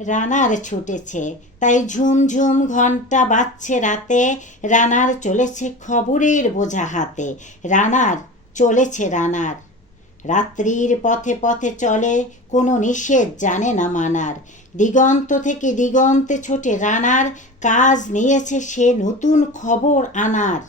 রানার ছুটেছে, তাই ঝুমঝুম ঘন্টা বাজছে রাতে। রানার চলেছে খবরের বোঝা হাতে। রানার চলেছে রানার। রাত্রির পথে পথে চলে, কোনো নিষেধ জানে না মানার। দিগন্ত থেকে দিগন্তে ছোটে রানার, কাজ নিয়েছে সে নতুন খবর আনার।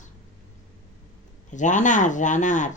রানার রানার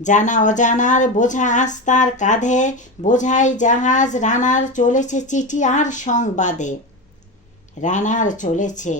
জানা অজানার বোঝা আজ তার কাঁধে। বোঝাই জাহাজ রানার চলেছে চিঠি আর সংবাদে। রানার চলেছে,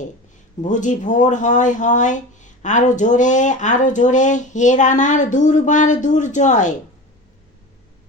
বুঝি ভোর হয় হয়, আরো জোরে আরো জোরে, হে রানার দুর্বার দুর্জয়।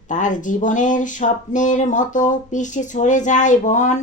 তার জীবনের স্বপ্নের মতো পিছে ছড়ে যায় বন।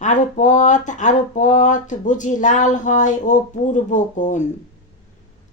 আরো পথ বুঝি লাল হয় ও পূর্ব কোণ।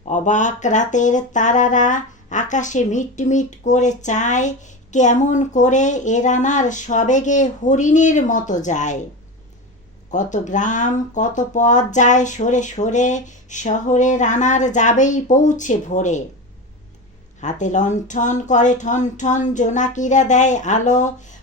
অবাক রাতের তারারা আকাশে মিটমিট করে চায়, কেমন করে এ রানার সবেগে হরিণের মতো যায়। কত গ্রাম কত পথ যায় সরে সরে, শহরে রানার যাবেই পৌঁছে ভোরে। হাতে লণ্ঠন করে ঠন ঠন, জোনাকিরা দেয় আলো।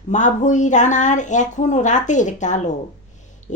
মাভুই রানার এখনো রাতের কালো।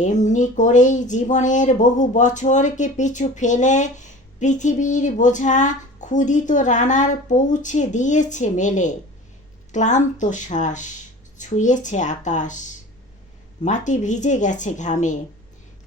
এমনি করেই জীবনের বহু বছরকে পিছু ফেলে, পৃথিবীর বোঝা ক্ষুধিত রানার পৌঁছে দিয়েছে মেলে। ক্লান্ত শ্বাস ছুঁয়েছে আকাশ, মাটি ভিজে গেছে ঘামে।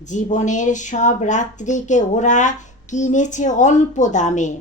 জীবনের সব রাত্রিকে ওরা কিনেছে অল্প দামে।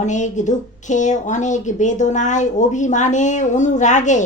অনেক দুঃখে অনেক বেদনায় অভিমানে অনুরাগে,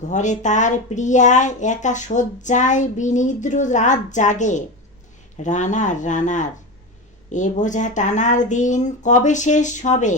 ঘরে তার প্রিয়া একা শয্যায় বিনিদ্র রাত জাগে। রানার রানার এ বোঝা টানার দিন কবে শেষ হবে?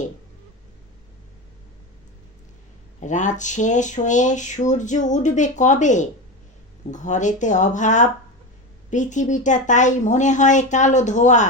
রাত শেষ হয়ে সূর্য উঠবে কবে? ঘরেতে অভাব, পৃথিবীটা তাই মনে হয় কালো ধোয়া।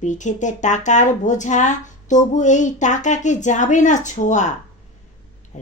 পিঠেতে টাকার বোঝা, তবু এই টাকাকে যাবে না ছোঁয়া।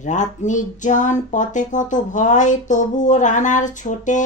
রাত নির্জন, পথে কত ভয়, তবুও রানার ছোটে।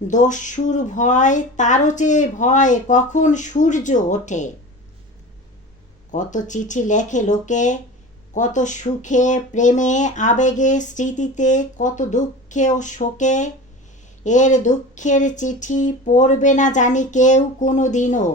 দস্যুর ভয়, তারও চেয়ে ভয় কখন সূর্য ওঠে। কত চিঠি লেখে লোকে, কত সুখে প্রেমে আবেগে স্মৃতিতে, কত দুঃখে ও শোকে। এর দুঃখের চিঠি পড়বে না জানি কেউ কোনো দিনও।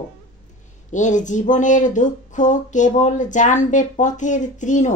এর জীবনের দুঃখ কেবল জানবে পথের তৃণ।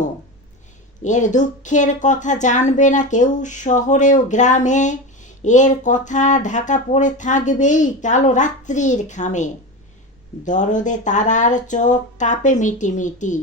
এর দুঃখের কথা জানবে না কেউ শহরেও গ্রামে। এর কথা ঢাকা পড়ে থাকবেই কালো রাত্রির খামে। দরদে তারার চোখ কাঁপে মিটিমিটি।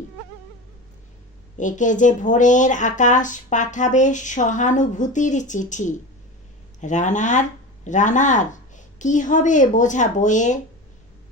একে যে ভোরের আকাশ পাঠাবে সহানুভূতির চিঠি। রানার রানার কি হবে বোঝা বয়ে?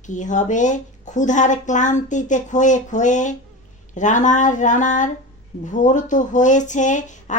কি হবে ক্ষুধার ক্লান্তিতে ক্ষয়ে ক্ষয়ে? রানার রানার ভোর তো হয়েছে,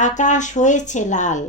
আকাশ হয়েছে লাল।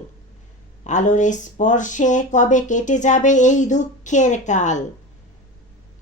আলোর স্পর্শে কবে কেটে যাবে এই দুঃখের কাল।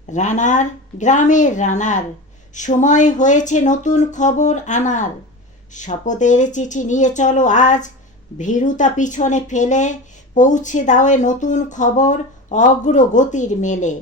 রানার গ্রামের রানার সময় হয়েছে নতুন খবর আনার। শপথের চিঠি নিয়ে চলো আজ, ভীরুতা পিছনে ফেলে। পৌঁছে দাও এ নতুন খবর অগ্রগতির মেলে।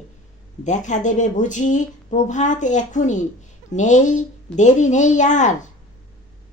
দেখা দেবে বুঝি প্রভাত এখনই, নেই দেরি নেই আর।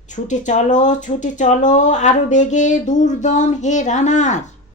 ছুটে চলো আরো বেগে দুর্দম হে রানার।